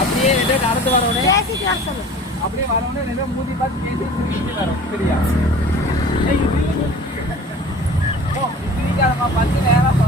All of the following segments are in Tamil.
அப்படியே நடந்து வரவனே பேசிக்கலாம் சொல்லு. அப்படியே வரவனே ரெண்டு மூஞ்சி பார்த்து பேசி திரும்பி வரும். சரியா? இதுக்காரமா பார்த்து நேரா போ.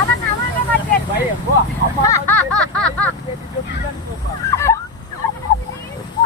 அவன் அவனே பாத்து பையன் போ. அம்மா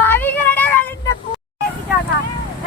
அவங்களோட இந்த பேசிட்டாங்க.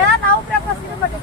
ஏன் நவ பிரபோஸ் பண்ணு.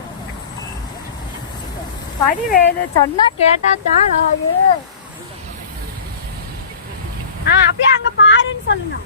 படி வேது சொன்னா கேட்டா தான் ஆகு. அப்படியே அங்க பாருன்னு சொல்லுங்க.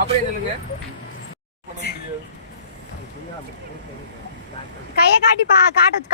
அப்படி இல்லைங்க. கைய காட்டி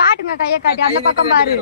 காட்டுங்க. கைய காட்டி அந்த பக்கம் பாரு.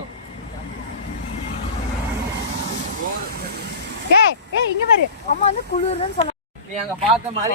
ஏய் இங்க பாரு. அம்மா வந்து குளிர்னு சொன்னா. நீ அங்க பார்த்த மாதிரி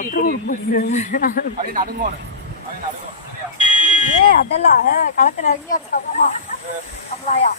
அப்படியே நடுங்கோணும். அதெல்லாம் களத்துல இறங்கி ஒரு சகமா அம்லாயா.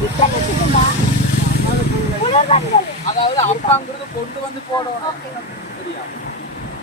கிச்சன் வச்சுக்கோமா. அதாவது அப்பாங்கிறது கொண்டு வந்து போடணும். சரியா?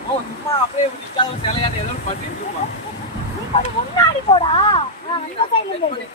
ஓ சும்மா அப்படியே நிக்காத சிலையாத ஏதோ பண்ணிட்டுமா. நீ முன்னாடி போடா. அந்த சைடுல இருந்து.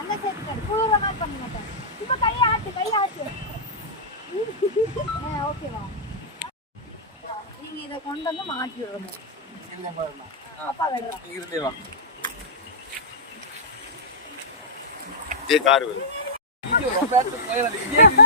அந்த சைடுல பூரா மாதிரி பண்ண மாட்டேன். இப்ப கைய ஆட்டு. ஓகேவா? நீங்க இத கொண்டு வந்து மாட்டி விடணும். இல்ல பாருமா. அப்பா வேடா. இங்க இருந்தே வா. ये कार है இது ரொம்ப பேட்டு போயிரல. இங்கே இல்ல.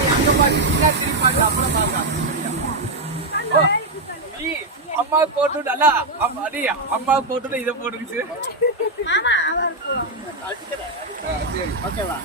நீ அங்க பாரு. இங்க திருப்பி பாரு. அப்புறம் பாருங்க. நீ அம்மா போட்டுடல. அம்மா போட்டுட்டு இத போட்டுச்சு. மாமா அவர் போலாம். சரி. ஓகேவா?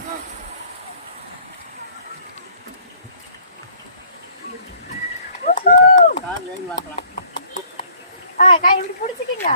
கை இப்படி புடிச்சுக்கீங்க.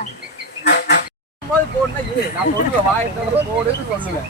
போது போடுனா இது நான் சொல்லுவேன். வாயில போடுன்னு சொல்லுவேன்.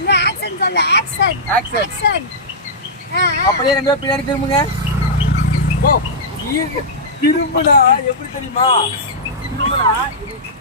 இந்த ஆக்சன் சொல்ல. ஆக்சன். அப்படியே ரெண்டு பேரும் பின்னாடி திரும்புங்க. ஓ நீ திரும்புனா எப்படி தெரியுமா? திரும்புனா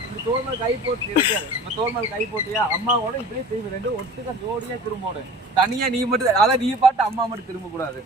இந்த தோல் மேல கை போட்டு இருக்காரு. இந்த தோல் மேல கை போட்டியா அம்மாவோட இப்படியே திரும்பி ரெண்டு ஒட்டுக்கா ஜோடியா திரும்பணும். தனியா நீ மட்டும் அதான் நீ பாட்டு அம்மா மட்டும் திரும்ப கூடாது.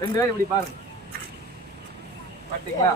ரெண்டு பேரும் இப்படி பாருங்க. பாத்தீங்களா?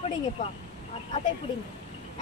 புடிங்கப்பா. அட்டை புடிங்க.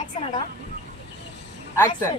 ஆக்சனடா. ஆக்சன்.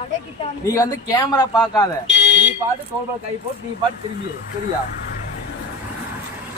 அப்படியே கிட்ட வந்து நீ வந்து கேமரா பார்க்காத. நீ பாட்டு தோல் மேல கை போட்டு நீ பாட்டு திரும்பிடு. சரியா?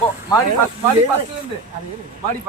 ஓ மாடி ஃபர்ஸ்ட்ல இருந்து மாடி